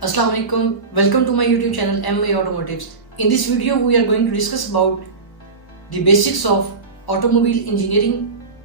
Assalamu alaikum. Welcome to my YouTube channel MA Automotives. In this video we are going to discuss about the basics of automobile engineering.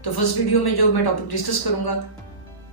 तो first video में जो मैं topic discuss करूंगा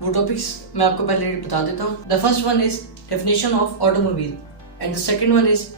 वो topics मैं आपको पहले बता देता हूँ. The first one is definition of automobile and the second one is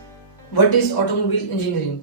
what is automobile engineering.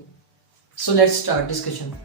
So let's start discussion.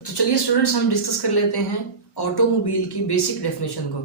तो चलिए स्टूडेंट्स हम डिस्कस कर लेते हैं ऑटोमोबाइल की बेसिक डेफिनेशन को.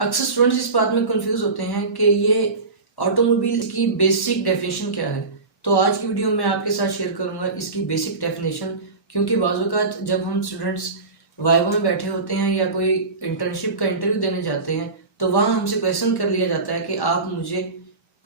अक्सर स्टूडेंट्स इस बात में कंफ्यूज होते हैं कि ये ऑटोमोबाइल की बेसिक डेफिनेशन क्या है. तो आज की वीडियो में आपके साथ शेयर करूंगा इसकी बेसिक डेफिनेशन, क्योंकि बाज़ जब हम स्टूडेंट्स वाइवा में बैठे होते हैं या कोई इंटर्नशिप का इंटरव्यू देने जाते हैं तो वहाँ हमसे क्वेश्चन कर लिया जाता है कि आप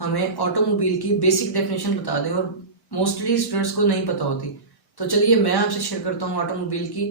हमें ऑटोमोबाइल की बेसिक डेफिनेशन बता दें, और मोस्टली स्टूडेंट्स को नहीं पता होती. तो चलिए मैं आपसे शेयर करता हूँ ऑटोमोबाइल की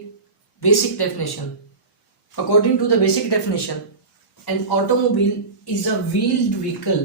basic definition. According to the basic definition, an automobile is a wheeled vehicle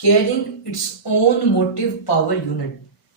carrying its own motive power unit.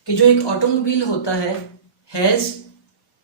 कि जो एक ऑटोमोबाइल होता है हैज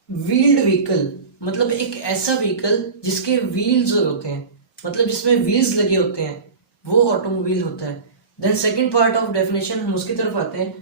व्हील्ड व्हीकल, मतलब एक ऐसा व्हीकल जिसके व्हील्स होते हैं, मतलब जिसमें व्हील्स लगे होते हैं, वो ऑटोमोबाइल होता है. Then second part of definition हम उसकी तरफ आते हैं.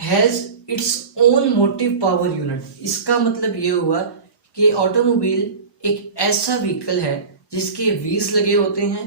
Has its own motive power unit. इसका मतलब ये हुआ कि ऑटोमोबाइल एक ऐसा व्हीकल है जिसके व्हील्स लगे होते हैं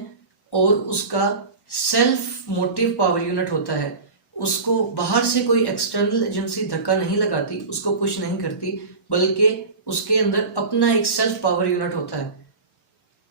और उसका सेल्फ मोटिव पावर यूनिट होता है. उसको बाहर से कोई एक्सटर्नल एजेंसी धक्का नहीं लगाती, उसको पुश नहीं करती, बल्कि उसके अंदर अपना एक सेल्फ पावर यूनिट होता है.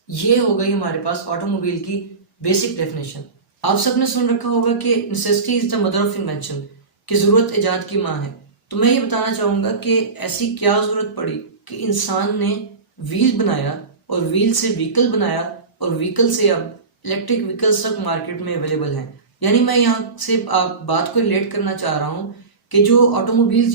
ये हो गई हमारे पास ऑटोमोबाइल की बेसिक डेफिनेशन. आप सबने सुन रखा होगा कि necessity is the mother of invention, कि जरूरत इजाद की माँ है. तो मैं ये बताना चाहूंगा कि ऐसी क्या जरूरत पड़ी कि इंसान ने व्हील बनाया और व्हील से व्हीकल बनाया और व्हीकल से अब इलेक्ट्रिक व्हीकल्स तक मार्केट में अवेलेबल हैं. यानी मैं यहाँ से आप बात को रिलेट करना चाह रहा हूँ कि जो ऑटोमोबाइल्स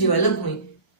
डेवलप हुई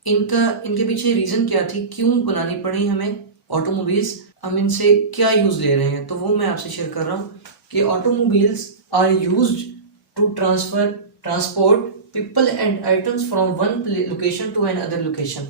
इनके पीछे रीजन क्या थी, क्यों बनानी पड़ी हमें ऑटोमोबाइल्स, हम इनसे क्या यूज ले रहे हैं. तो वो मैं आपसे शेयर कर रहा हूँ कि automobiles are used to transport people and items from one location to another location.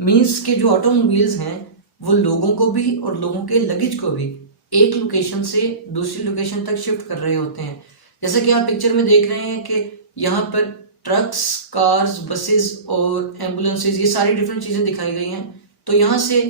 Means के जो ऑटोमोबाइल्स हैं वो लोगों को भी और लोगों के लगेज को भी एक लोकेशन से दूसरी लोकेशन तक शिफ्ट कर रहे होते हैं. जैसा कि आप पिक्चर में देख रहे हैं कि यहाँ पर ट्रक्स, कार्स, बसेस और एम्बुलेंसेस, ये सारी डिफरेंट चीजें दिखाई गई हैं. तो यहाँ से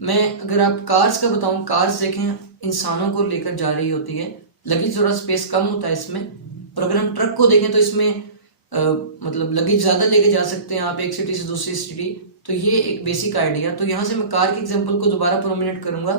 मैं अगर आप कार्स का बताऊं, कार्स देखें इंसानों को लेकर जा रही होती है, लगेज थोड़ा स्पेस कम होता है इसमें. और अगर हम ट्रक को देखें तो इसमें मतलब लगेज ज्यादा लेके जा सकते हैं आप एक सिटी से दूसरी सिटी. तो ये एक बेसिक आइडिया. तो यहाँ से मैं कार के एग्जांपल को दोबारा प्रोमिनेंट करूंगा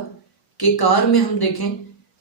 कि कार में हम देखें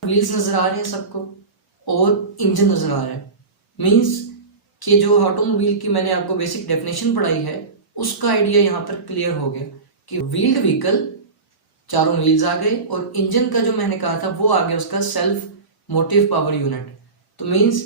व्हील्स नजर आ रहे हैं सबको और इंजन नजर आ रहा है. मींस कि जो ऑटोमोबाइल की मैंने आपको बेसिक डेफिनेशन पढ़ाई है उसका आइडिया यहाँ पर क्लियर हो गया कि व्हील्ड व्हीकल, चारों व्हील्स आ गए, और इंजन का जो मैंने कहा था वो आ गया उसका सेल्फ मोटिव पावर यूनिट. तो मीन्स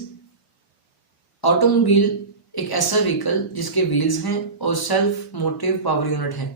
ऑटोमोबाइल एक ऐसा व्हीकल जिसके व्हील्स हैं और सेल्फ मोटिव पावर यूनिट है,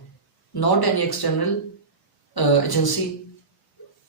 not any external agency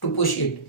to push it.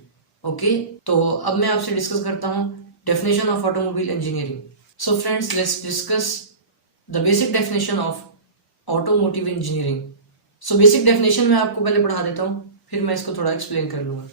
Okay, तो अब मैं आपसे डिस्कस करता हूं definition of automobile engineering. So friends, let's discuss the basic definition of automotive engineering. So basic definition मैं आपको पहले पढ़ा देता हूं, फिर मैं इसको थोड़ा एक्सप्लेन कर लूंगा.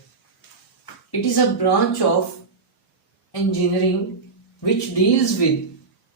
It is a branch of engineering which deals with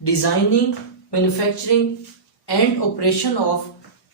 designing, manufacturing and operation of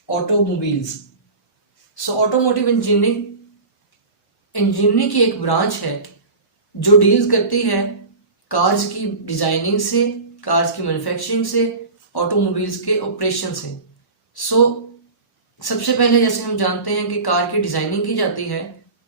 automobiles. So automotive engineering की एक ब्रांच है जो डील करती है कार्स की डिजाइनिंग से, कार्स की मैन्युफैक्चरिंग से, ऑटोमोबाइल्स के ऑपरेशन से. सो सबसे पहले जैसे हम जानते हैं कि कार की डिजाइनिंग की जाती है,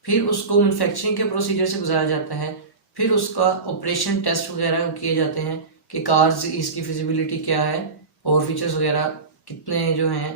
फिर उसको मैन्युफैक्चरिंग के प्रोसीजर से गुजारा जाता है, फिर उसका ऑपरेशन टेस्ट वगैरह किए जाते हैं कि कार्स इसकी फिजिबिलिटी क्या है और फीचर्स वगैरह कितने जो हैं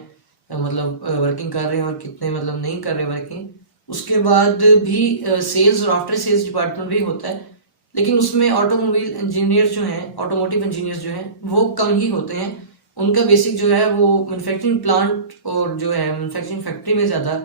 मतलब वर्किंग कर रहे हैं और कितने मतलब नहीं कर रहे वर्किंग. उसके बाद भी सेल्स और आफ्टर सेल्स डिपार्टमेंट भी होता है, लेकिन उसमें ऑटोमोबाइल इंजीनियर जो हैं, ऑटोमोटिव इंजीनियर्स जो हैं वो कम ही होते हैं. उनका बेसिक जो है वो मैन्युफैक्चरिंग प्लांट और जो है मैन्युफैक्चरिंग फैक्ट्री में ज़्यादा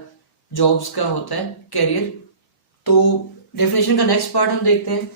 जॉब्स का होता है कैरियर. तो डेफिनेशन का नेक्स्ट पार्ट हम देखते हैं.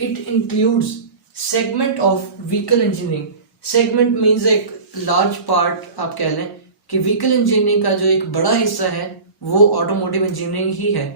It includes segment of vehicle engineering. Segment means एक लार्ज पार्ट आप कह लें कि व्हीकल इंजीनियरिंग का जो एक बड़ा हिस्सा है वो ऑटोमोटिव इंजीनियरिंग ही है।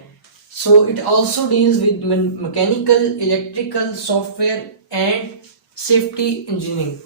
So it also deals with mechanical, electrical, software and safety engineering.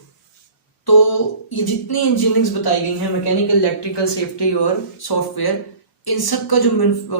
तो ये जितनी इंजीनियरिंग्स बताई गई हैं, मैकेनिकल, इलेक्ट्रिकल, सेफ्टी और सॉफ्टवेयर, इन सब का जो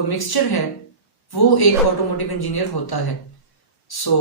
मिक्सचर है वो एक ऑटोमोटिव इंजीनियर होता है। सो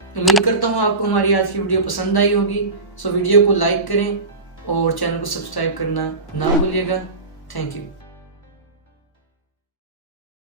उम्मीद करता हूँ आपको हमारी आज की वीडियो पसंद आई होगी। सो वीडियो को लाइक करें और चैनल को सब्सक्राइब करना ना भूलिएगा। Thank you.